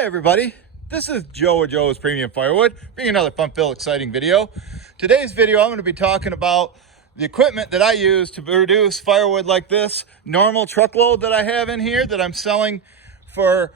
Hi everybody, this is Joe with Joe's Premium Firewood, bringing another fun-filled, exciting video. Today's video I'm going to be talking about the equipment that I use to produce firewood like this normal truckload that I have in here that I'm selling for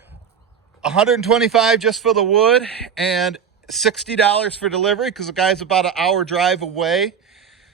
$125 just for the wood and $60 for delivery because the guy's about an hour drive away.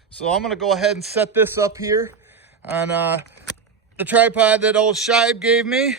So I'm going to go ahead and set this up here on the tripod that old Shibe gave me.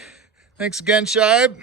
Thanks again, Shibe.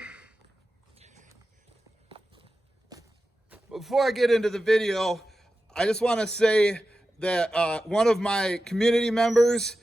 Before I get into the video, I just want to say that one of my community members,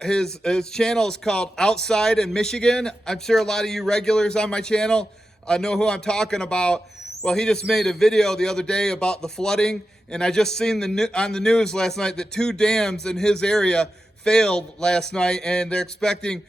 his channel is called Outside in Michigan. I'm sure a lot of you regulars on my channel know who I'm talking about. Well, he just made a video the other day about the flooding, and I just seen on the news last night that 2 dams in his area failed last night, and they're expecting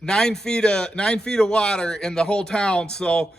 9 feet of water in the whole town. So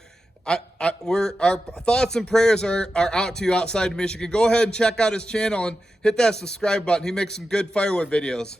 our thoughts and prayers are out to you outside of Michigan. Go ahead and check out his channel and hit that subscribe button. He makes some good firewood videos.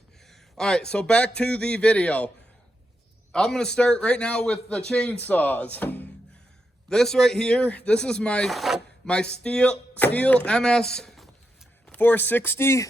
All right, so back to the video. I'm going to start right now with the chainsaws. This right here, this is my Stihl MS 460.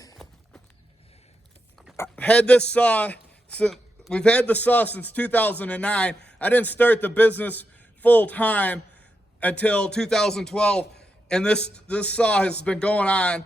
We've had this saw since 2009. I didn't start the business full time until 2012, and this saw has been going on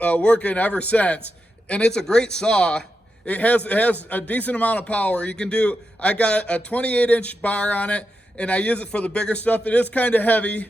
working ever since, and it's a great saw. It has a decent amount of power. I got a 28-inch bar on it, and I use it for the bigger stuff. It is kind of heavy,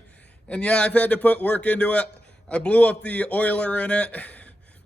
and yeah, I've had to put work into it. I blew up the oiler in it,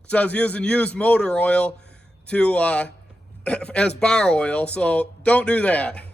so I was using used motor oil as bar oil, so don't do that.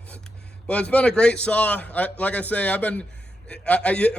But it's been a great saw. Like I say,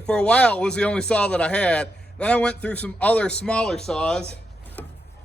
for a while it was the only saw that I had. Then I went through some other smaller saws,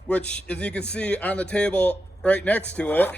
which, as you can see on the table right next to it,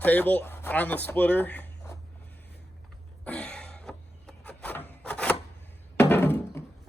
table on the splitter.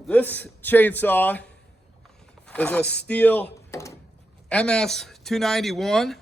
This chainsaw is a Stihl MS 291.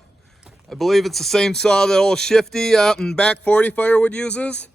I believe it's the same saw that old Shifty out in Back 40 Firewood uses.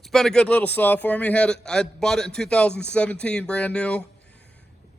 It's been a good little saw for me. I bought it in 2017, brand new.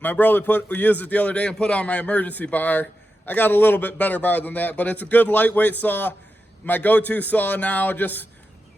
My brother used it the other day and put on my emergency bar. I got a little bit better bar than that, but it's a good lightweight saw. My go-to saw now, just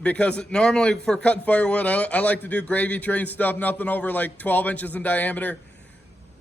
because normally for cutting firewood, I like to do gravy train stuff, nothing over like 12 inches in diameter.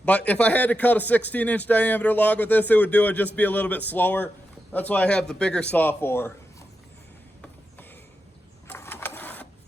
But if I had to cut a 16-inch diameter log with this, it would just be a little bit slower. That's why I have the bigger saw for.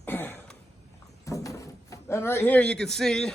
And right here you can see,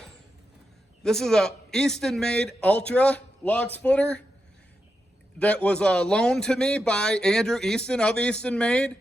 this is a Easton made Ultra log splitter that was loaned to me by Andrew Easton of Easton Made.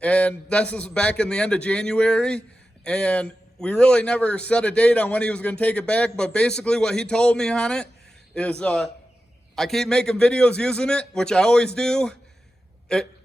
And this is back in the end of January. And we really never set a date on when he was going to take it back. But basically what he told me on it is, I keep making videos using it, which I always do.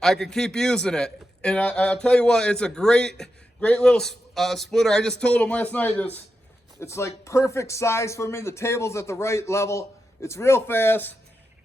I can keep using it. And I'll tell you what, it's a great little splitter. I just told him last night, it's like perfect size for me. The table's at the right level. It's real fast.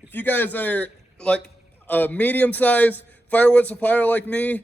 If you guys are like a medium-sized firewood supplier like me,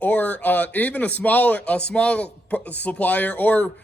or even a small supplier or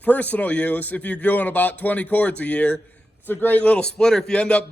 personal use, if you're doing about 20 cords a year, it's a great little splitter. If you end up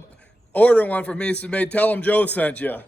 ordering one from me, tell them Joe sent you.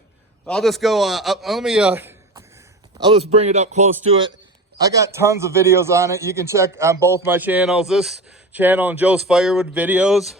I'll just go, I'll just bring it up close to it. I got tons of videos on it. You can check on both my channels, this channel and Joe's Firewood videos.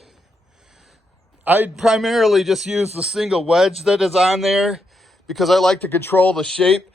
I primarily just use the single wedge that is on there because I like to control the shape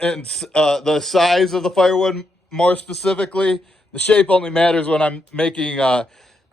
and the size of the firewood more specifically. The shape only matters when I'm making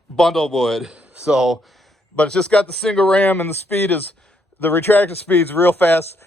bundle wood. So, but it's just got the single ram, and the retractor speed's real fast.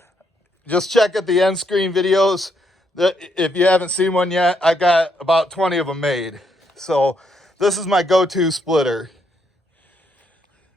Just check at the end screen videos. If you haven't seen one yet, I got about 20 of them made. So this is my go-to splitter.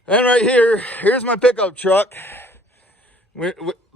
And right here's my pickup truck.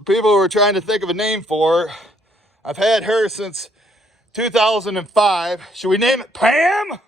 People were trying to think of a name for her. I've had her since 2005. Should we name it Pam?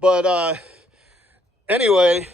But anyway,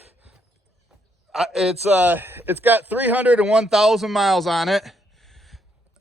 it's got 301,000 miles on it.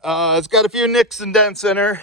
It's got a few nicks and dents in her.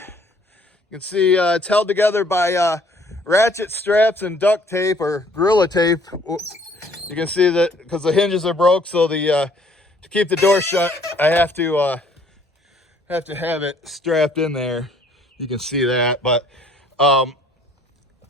You can see it's held together by ratchet straps and duct tape or Gorilla tape. You can see that because the hinges are broke, so the to keep the door shut, I have to have it strapped in there. You can see that, but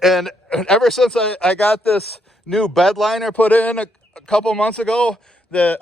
and ever since I got this new bed liner put in a couple months ago, that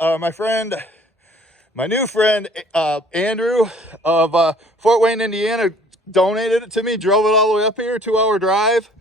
my new friend Andrew of Fort Wayne, Indiana, donated it to me, drove it all the way up here, 2-hour drive.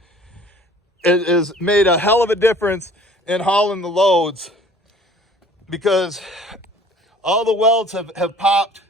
It has made a hell of a difference in hauling the loads, because all the welds have popped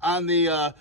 on the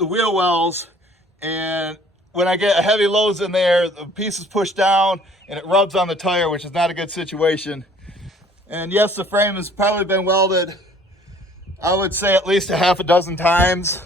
wheel wells, and when I get heavy loads in there, the piece is pushed down and it rubs on the tire, which is not a good situation. And yes, the frame has probably been welded, I would say, at least a half a dozen times.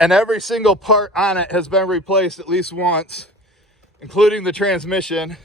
And every single part on it has been replaced at least once, including the transmission.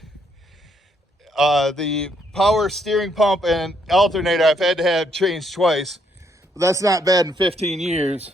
The power steering pump and alternator I've had to have changed twice. But that's not bad in 15 years.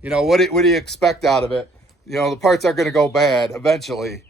You know, what do you expect out of it? You know, the parts are going to go bad eventually.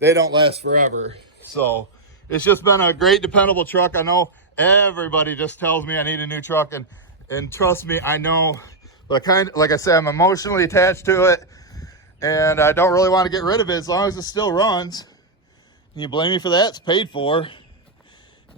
They don't last forever. So it's just been a great, dependable truck. I know everybody just tells me I need a new truck, and trust me, I know. But like I said, I'm emotionally attached to it, and I don't really want to get rid of it as long as it still runs. Can you blame me for that? It's paid for.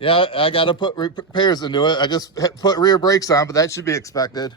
Yeah, I got to put repairs into it. I just put rear brakes on, but that should be expected.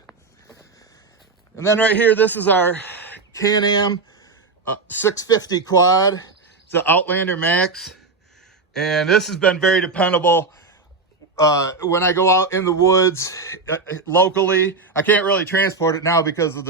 And then right here, this is our Can-Am 650 quad. It's an Outlander Max, and this has been very dependable. When I go out in the woods locally, I can't really transport it now because of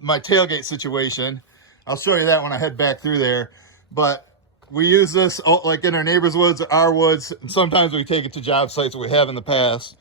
my tailgate situation. I'll show you that when I head back through there. But we use this like in our neighbor's woods or our woods, and sometimes we take it to job sites that we have in the past.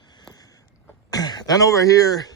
Then over here,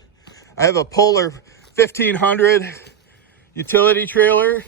I have a Polar 1500 utility trailer.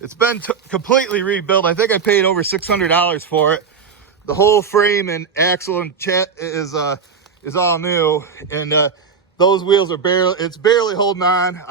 It's been completely rebuilt. I think I paid over $600 for it. The whole frame and axle and is all new, and those wheels are barely holding on.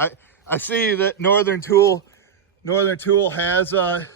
I see that Northern Tool has a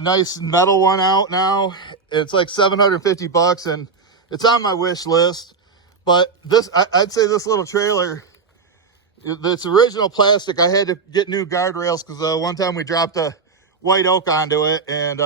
nice metal one out now. It's like $750, and it's on my wish list. But I'd say this little trailer, it's original plastic. I had to get new guardrails because one time we dropped a white oak onto it, and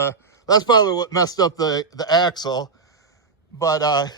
that's probably what messed up the axle. But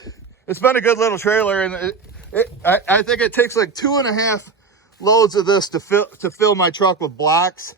it's been a good little trailer, and I think it takes like 2.5 loads of this to fill my truck with blocks.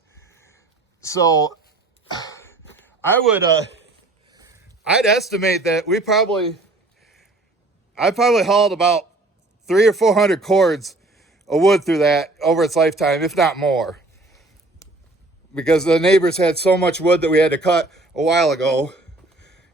So I'd estimate that I probably hauled about 300 or 400 cords of wood through that over its lifetime, if not more, because the neighbors had so much wood that we had to cut a while ago.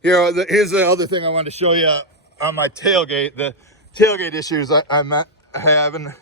Here's the other thing I wanted to show you on my tailgate. The tailgate issues I'm having.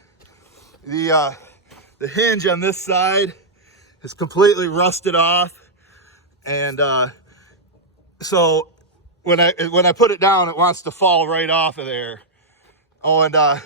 The hinge on this side is completely rusted off, and so when I put it down, it wants to fall right off of there. Oh, and the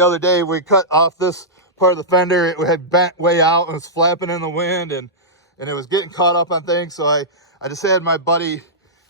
other day we cut off this part of the fender. It had bent way out and was flapping in the wind, and it was getting caught up on things. So I just had my buddy,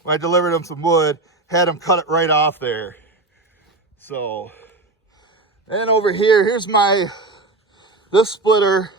when I delivered him some wood, had him cut it right off there. So, and over here, here's this splitter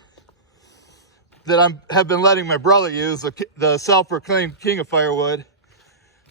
that I have been letting my brother use, the self-proclaimed king of firewood.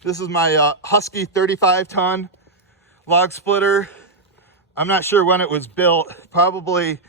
This is my Husky 35-ton log splitter. I'm not sure when it was built. Probably,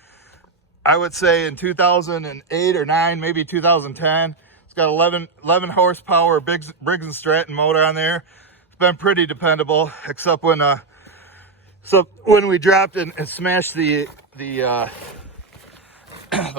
I would say in 2008 or 9, maybe 2010. It's got 11 horsepower Briggs & Stratton motor on there. It's been pretty dependable, except when we dropped and smashed the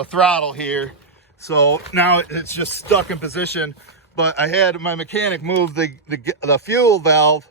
throttle here. So now it's just stuck in position. But I had my mechanic move the fuel valve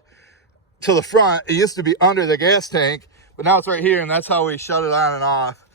to the front. It used to be under the gas tank, but now it's right here, and that's how we shut it on and off.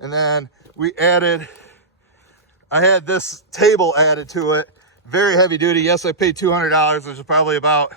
And then I had this table added to it, very heavy duty. Yes, I paid $200, which is probably about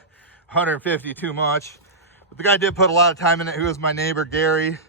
$150 too much. But the guy did put a lot of time in it. He was my neighbor, Gary,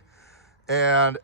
and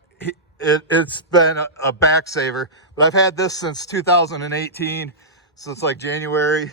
it's been a back saver. But I've had this since 2018, since like January.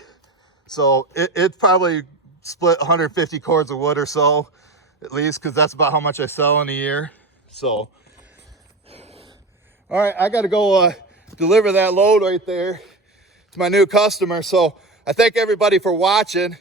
So it probably split 150 cords of wood or so, at least, because that's about how much I sell in a year. So, all right, I got to go deliver that load right there to my new customer. So I thank everybody for watching.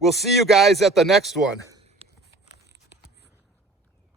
We'll see you guys at the next one.